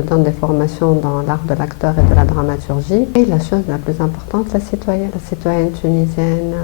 je donne des formations dans l'art de l'acteur et de la dramaturgie. Et la chose la plus importante, la citoyenne tunisienne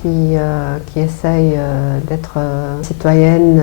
qui essaye d'être citoyenne,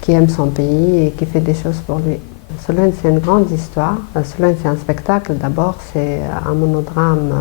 qui aime son pays et qui fait des choses pour lui. Solwen, c'est une grande histoire. Solwen, c'est un spectacle. D'abord, c'est un monodrame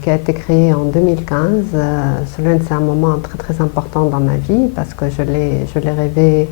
qui a été créé en 2015. Solwen, c'est un moment très très important dans ma vie parce que je l'ai rêvé.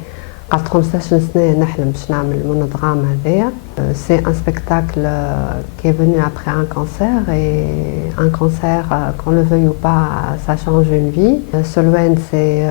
C'est un spectacle qui est venu après un cancer et un cancer, qu'on le veuille ou pas, ça change une vie. Solwen, c'est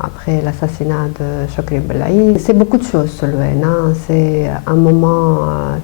après l'assassinat de Chokri Belaïd. C'est beaucoup de choses, Solwen. C'est un moment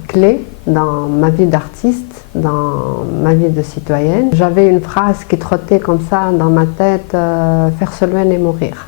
clé dans ma vie d'artiste, dans ma vie de citoyenne. J'avais une phrase qui trottait comme ça dans ma tête, faire Solwen et mourir.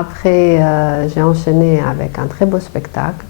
Après, j'ai enchaîné avec un très beau spectacle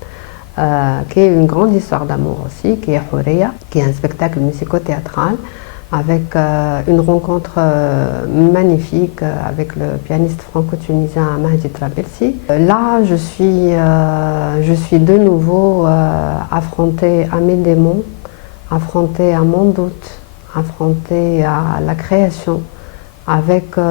qui est une grande histoire d'amour aussi, qui est Houria, qui est un spectacle musico-théâtral avec une rencontre magnifique avec le pianiste franco-tunisien Mahdi Trabelsi. Là, je suis de nouveau affrontée à mes démons, affrontée à mon doute, affrontée à la création, avec,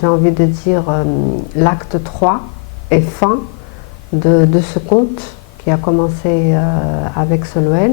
j'ai envie de dire, l'acte 3 et fin de ce conte qui a commencé avec Solwen.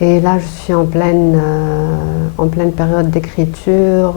Et là, je suis en pleine période d'écriture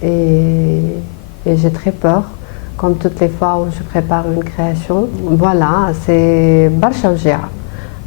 et j'ai très peur, comme toutes les fois où je prépare une création. Voilà, c'est Barsha Wjia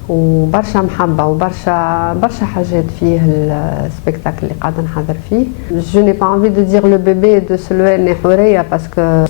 وبرشا محبة وبرشا حاجات فيه السبيكتاكل اللي قاعدة نحضر فيه. Je n'ai pas envie de dire le bébé de Solwen et Houria parce que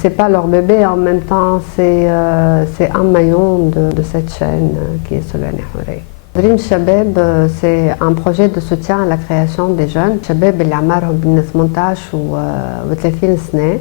c'est pas leur bébé, en même temps c'est un maillon de cette chaîne qui est Solwen et Houria. Dream Shabab, c'est un projet de soutien à la création des jeunes. شباب اللي عمرهم بين 18 و 30 سنة.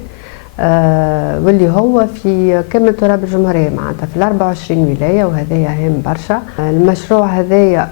واللي هو في كامل تراب الجمهورية معناتها في 24 ولاية وهذايا هام برشا. المشروع هذايا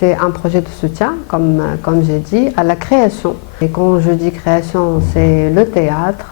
c'est un projet de soutien comme j'ai dit à la création. Et quand je dis création, c'est le théâtre,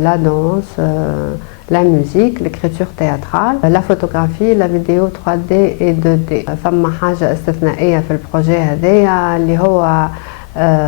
la danse, la musique, l'écriture théâtrale, la photographie, la vidéo 3D et 2D. فما حاجة استثنائية في البروجي هذايا اللي هو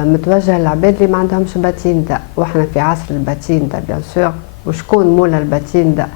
متوجه للعباد اللي ما عندهمش باتيندا، واحنا في عصر الباتيندا بيان سور. وشكون مولا الباتيندا؟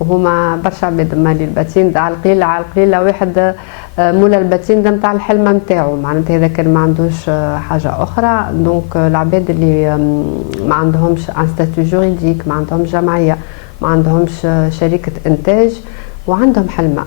وهما برشا عباد مالي الباتيندا، على القليله واحد مولا الباتيندا نتاع الحلمه نتاعو، معناتها اذا كان ما عندوش حاجه اخرى. دونك العباد اللي ما عندهمش ان ستاتيو جوريديك، ما عندهمش جمعيه، ما عندهمش شركه انتاج وعندهم حلمه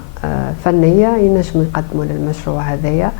فنيه، ينجموا يقدموا للمشروع هذايا.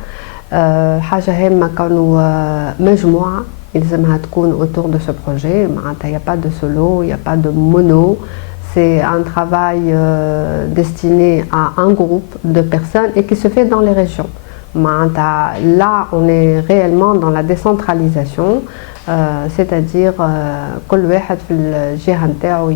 حاجة هامة كونوا مجموعة يلزمها تكون autour de ce projet. معناتها y a pas de solo, y a pas de mono. C'est un travail destiné à un groupe de personnes et qui se fait dans les régions. معناتها là, on est réellement dans la décentralisation, c'est-à-dire كل واحد في الجهة نتاعو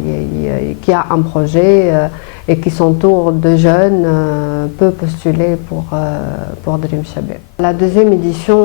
qui a un projet et qui s'entoure de jeunes peut postuler pour Dream Shabab. La deuxième édition,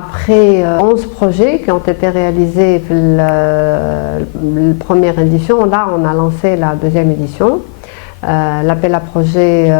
après 11 projets qui ont été réalisés pour la première édition, là on a lancé la deuxième édition. L'appel à projet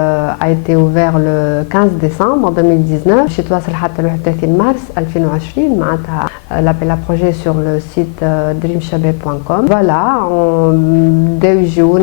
a été ouvert le 15 décembre 2019. Chez toi, c'est le 31 mars 2020. معناتها l'appel à projet sur le site dreamshabab.com. Voilà, on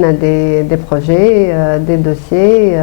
a des projets, des dossiers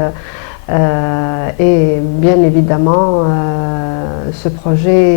et bien évidemment ce projet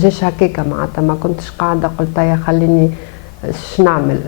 j'ai chaqué معناتها ما كنتش قاعدة قلت يا خليني شنعمل.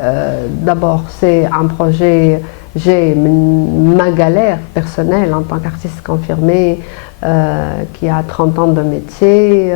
D'abord c'est un projet, j'ai ma galère personnelle en tant qu'artiste confirmé qui a 30 ans de métier,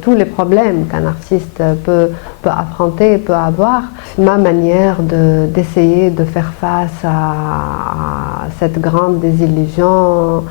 tous les problèmes qu'un artiste peut affronter, peut avoir. Ma manière d'essayer de faire face à cette grande désillusion,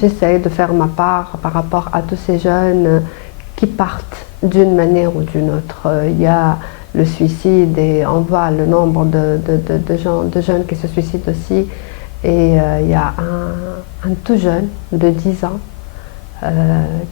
j'essaie de faire ma part par rapport à tous ces jeunes qui partent d'une manière ou d'une autre. Il y a le suicide et on voit le nombre de jeunes qui se suicident aussi. Et il y a un tout jeune de 10 ans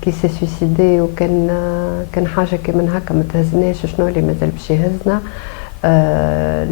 qui s'est suicidé وكان حاجة كي من هكا ما تهزناش شنو اللي مازال باش يهزنا.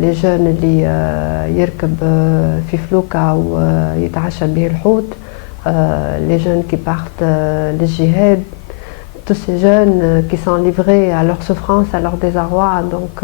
لي جون اللي يركب في فلوكة ويتعشى به الحوت، les jeunes qui partent le djihad, tous ces jeunes qui sont livrés à leur souffrance, à leur désarroi. Donc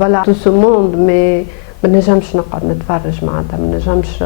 voilà, tout ce monde, mais ما نجمش نقعد نتفرج معناتها، ما نجمش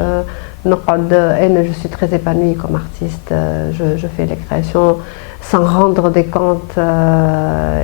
نقعد. أنا je suis très épanouie comme artiste, je fais les créations sans rendre des comptes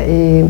et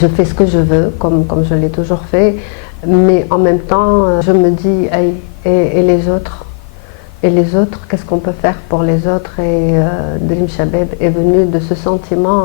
je fais ce que je veux comme je l'ai toujours fait, mais en même temps je me dis hey, et les autres. Et les autres, qu'est-ce qu'on peut faire pour les autres? Et Dream Shabab est venu de ce sentiment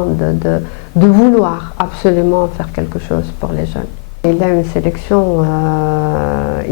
de vouloir absolument faire quelque chose pour les jeunes. Il y a une sélection,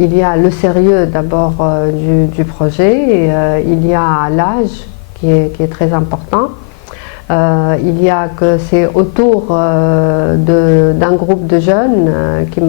il y a le sérieux d'abord du projet, il y a l'âge qui est très important. Il y a que c'est autour d'un groupe de jeunes qui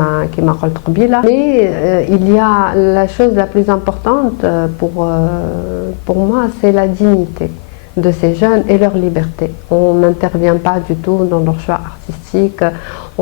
m'a retrouvé là. Mais il y a la chose la plus importante pour moi, c'est la dignité de ces jeunes et leur liberté. On n'intervient pas du tout dans leur choix artistique.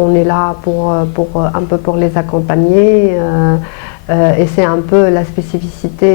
On est là un peu pour les accompagner. Et c'est un peu la spécificité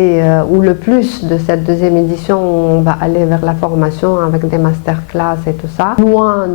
ou le plus de cette deuxième édition où on va aller vers la formation avec des masterclass et tout ça. Loin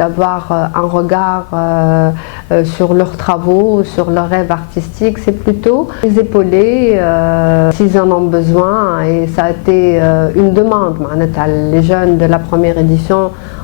d'avoir un regard sur leurs travaux, sur leurs rêves artistiques, c'est plutôt les épauler s'ils en ont besoin. Et ça a été une demande. Les jeunes de la première édition,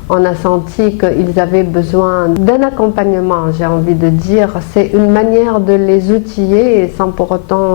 on a senti qu'ils avaient besoin d'un accompagnement, j'ai envie de dire. C'est une manière de les outiller sans pour autant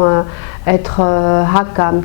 être hakam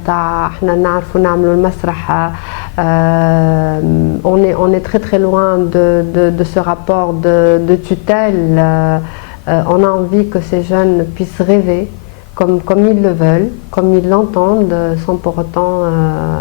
on est très très loin de ce rapport de tutelle. On a envie que ces jeunes puissent rêver comme ils le veulent, comme ils l'entendent, sans pour autant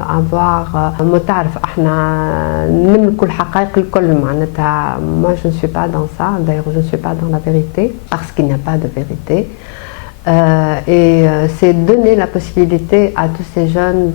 avoir متعرف احنا نملكوا الحقائق الكل معناتها. Moi je ne suis pas dans ça, d'ailleurs je ne suis pas dans la vérité parce qu'il n'y a pas de vérité. Et c'est donner la possibilité à tous ces jeunes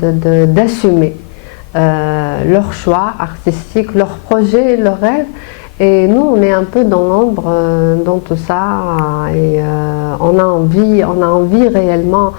d'assumer leur choix artistique, leur projet, leurs rêves. Et nous, on est un peu dans l'ombre dans tout ça et on a envie réellement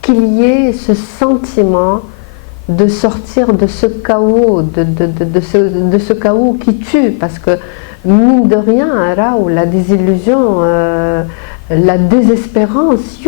qu'il y ait ce sentiment de sortir de ce chaos, de ce chaos qui tue, parce que mine de rien, là où la désillusion, la désespérance,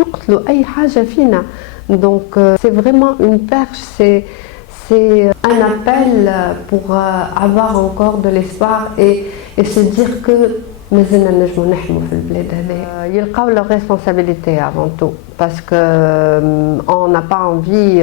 donc c'est vraiment une perche, c'est un appel pour avoir encore de l'espoir et se dire que يلقاو leur responsabilité avant tout, parce que on n'a pas envie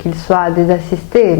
qu'ils soient désassistés.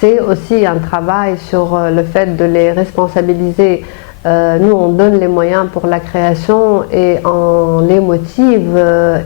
C'est aussi un travail sur le fait de les responsabiliser. Nous on donne les moyens pour la création et on les motive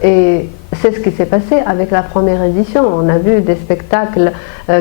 et c'est ce qui s'est passé avec la première édition. On a vu des spectacles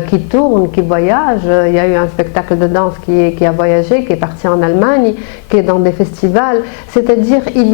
qui tournent, qui voyagent. Il y a eu un spectacle de danse qui a voyagé, qui est parti en Allemagne, qui est dans des festivals. C'est-à-dire il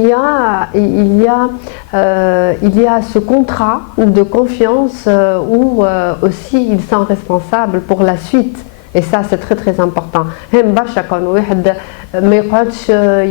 y a ce contrat de confiance où aussi ils sont responsables pour la suite. Et ça c'est très très important. هم برشا كون واحد ما يقعدش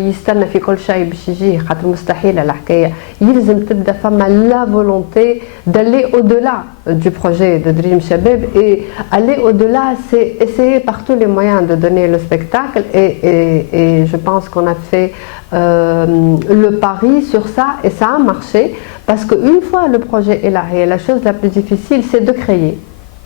يستنى في كل شيء باش يجيه، خاطر مستحيل الحكايه. يلزم تبدا فما la volonté d'aller au-delà du projet de Dream Shabab, et aller au-delà c'est essayer par tous les moyens de donner le spectacle et je pense qu'on a fait le pari sur ça et ça a marché, parce qu'une fois le projet est là, et la chose la plus difficile c'est de créer.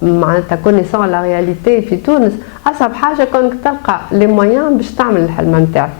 معناتها connaissant la réalité في تونس أصعب حاجة كونك تلقى les moyens باش تعمل الحلمة نتاعك.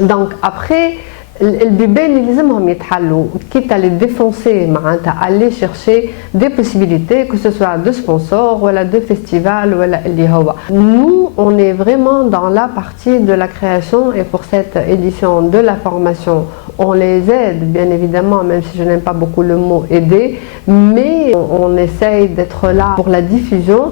Donc après البيبان اللي لازمهم يتحلوا quitte à les défoncer معناتها aller chercher des possibilités que ce soit de sponsors ولا de festivals ولا اللي هو. Nous on est vraiment dans la partie de la création, et pour cette édition de la formation on les aide bien évidemment, même si je n'aime pas beaucoup le mot aider, mais on essaye d'être là pour la diffusion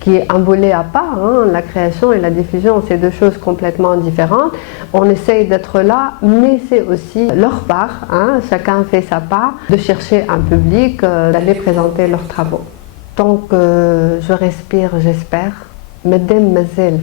qui est un volet à part, hein. La création et la diffusion c'est deux choses complètement différentes. On essaye d'être là, mais c'est aussi leur part, hein. Chacun fait sa part, de chercher un public, d'aller présenter leurs travaux. Tant que je respire, j'espère. مادام مازال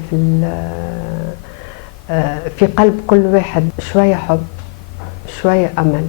في قلب كل واحد شوية حب، شوية أمل،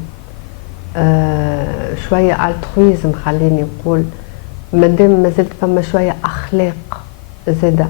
شوية altruisme خليني نقول، مادام مازالت فما شوية أخلاق زادة،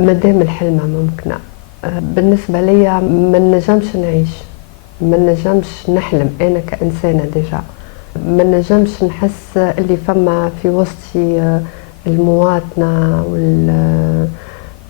مادام الحلمة ممكنة. بالنسبة ليا ما نجمش نعيش، ما نجمش نحلم أنا كإنسانة ديجا، ما نجمش نحس اللي فما في وسطي المواطنة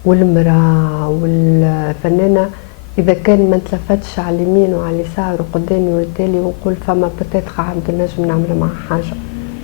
والمرأة والفنانة إذا كان ما نتلفتش على اليمين وعلى اليسار وقدامي وقدالي ونقول فما بتاتخ عبد نجم نعمل معاه حاجة،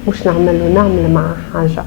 مش نعمل معاه حاجة.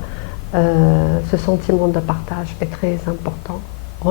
Ce sentiment de partage est très important.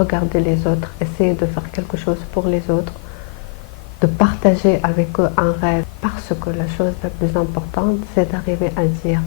Regarder les autres, essayer de faire quelque chose pour les autres, de partager avec eux un rêve. Parce que la chose la plus importante, c'est d'arriver à dire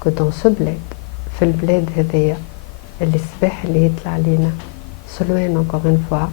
que dans ce bled, في البلاد هذيا اللي الصباح اللي يطلع لينا سلوان encore une fois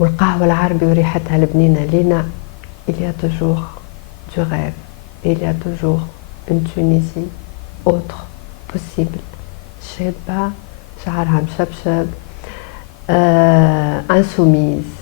والقهوة العربي وريحتها البنينة لينا، il y a toujours du rêve, il y a toujours une Tunisie autre possible، شابة شعرها مشبشب، insoumise,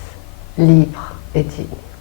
libre et digne.